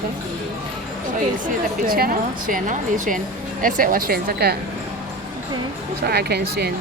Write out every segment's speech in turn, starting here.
所以是的比较选哦，你选。Let's say 我选这个 OK， ，so I can 选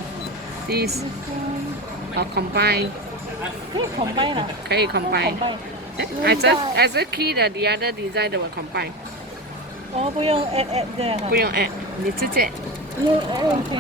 this or combine，可以 combine 啦，可以 combine。I just key the other design that will combine。哦，不用 add 这样哈。不用 add，你直接。No OK，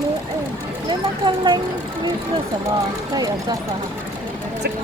No add。那个 length 是什么？可以 adjust 哈。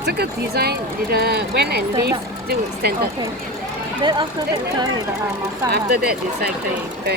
这个 design 你的 when and leave 就 standard。Then after that 可以的哈，马上。After that design 可以，对。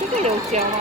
这个有脚吗？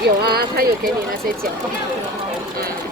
有啊，他有给你那些脚。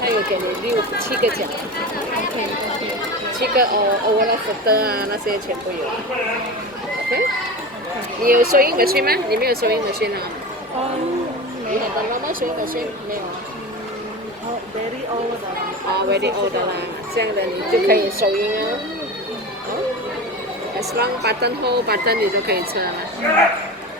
他有给你7个脚。7个overall footer 啊，那些全部有。OK。你有收音machine吗？你没有收音machine啊？你的 normal 收音machine没有啊？Very old 的。very old 的啦，这样的你就可以收音啊。As long button hold button 你都可以测了。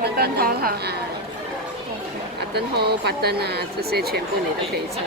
button hold 哈。button hold button 啊，这些全部你都可以测。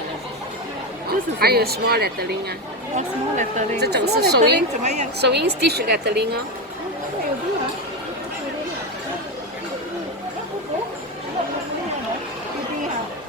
还有 small lettering 啊。small lettering。这种是收音怎么样？收音 stitch lettering 哦。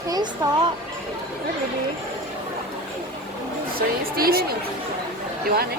Can you stop? 收音 stitch 有啊没？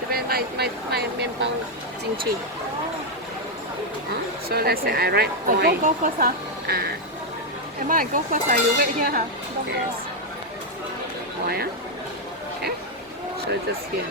这边卖面包进去。So let's say I write boy. I go first 哈。Am I go first? You wait here 哈。Yes. Boy 啊。Okay. So just here.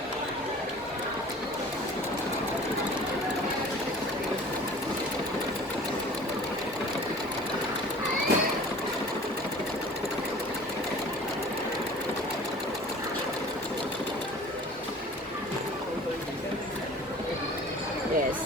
Yes.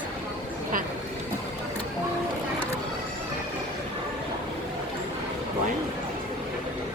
Boy.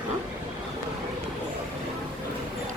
Huh?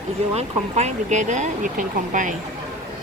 If you want combine together, you can combine.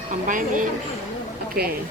Combine means okay.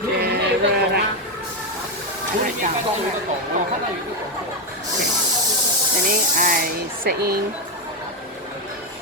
Write down. Okay. And then I set in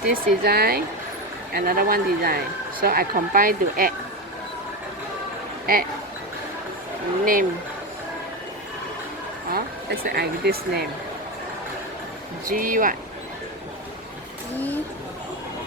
this design, another one design. So I combine to add name. Let's say I this name. G what?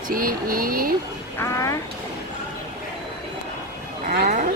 G E R R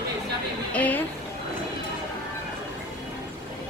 A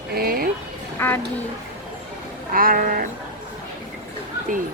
A R D R D.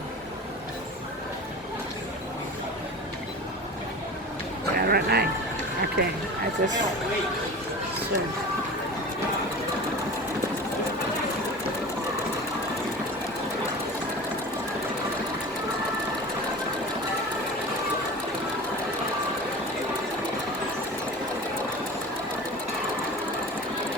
Right. Okay, I just search.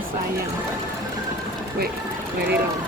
Sayang. Wait, very long.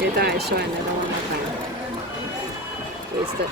Later I show another one more time. Wasted.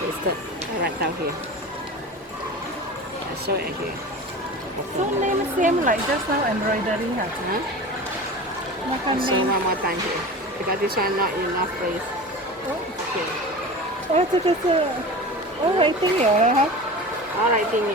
Wasted. I write down here. I show it here. So name same like just now embroidery ha? I show one more time here. Because this one not enough place. Okay. 这个是writing 有了哈。writing 有。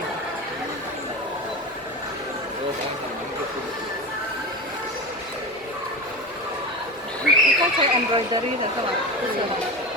你刚才 embroidery 的是吧？是吗？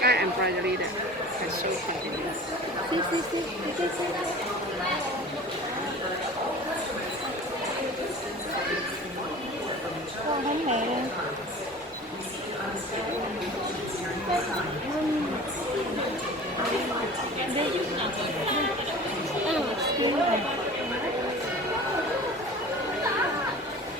刚 embroidery 的，还修剪的。是。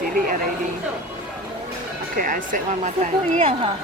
delete already. Okay, I set one more 这不 time. 一样哈。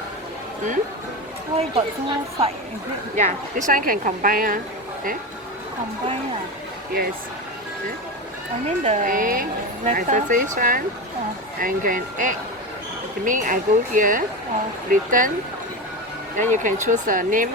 Why got two side? Is it Yeah, this one can combine. combine? Yes. I mean the I letter. set this one and can add. It means I go here, return. Then you can choose a name.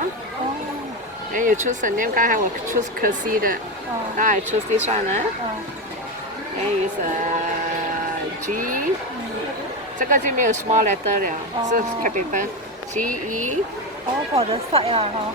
Then you choose a name. 刚才我 choose 可惜的。Now I choose this one. Then is G. 这个就没有 small letter 了，是 capital G E。for the side 啊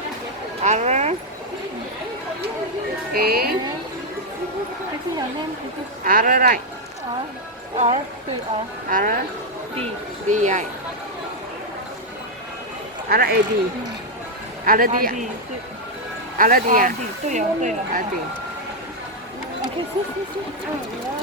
R A R right R D I R A D R D R D 啊，对哦对了。啊对。OK， 是。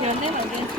有那两件事。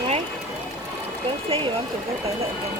Why? Don't say you want to go toilet again.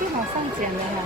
Cái màu xanh chèn này hả?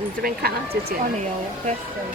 你这边看啊，就剪。你有 press 的吗？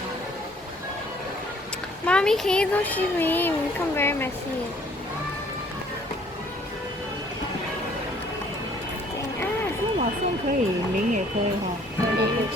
Mommy, can you go see me? We become very messy. 这马上可以，名也可以哈。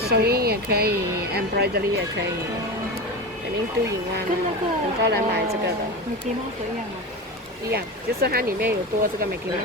手印也可以 ，embroidery 也可以，肯定都有啊。跟那个很多人买这个的。Mickey Mouse 一样吗？一样，就是它里面有多这个 Mickey Mouse。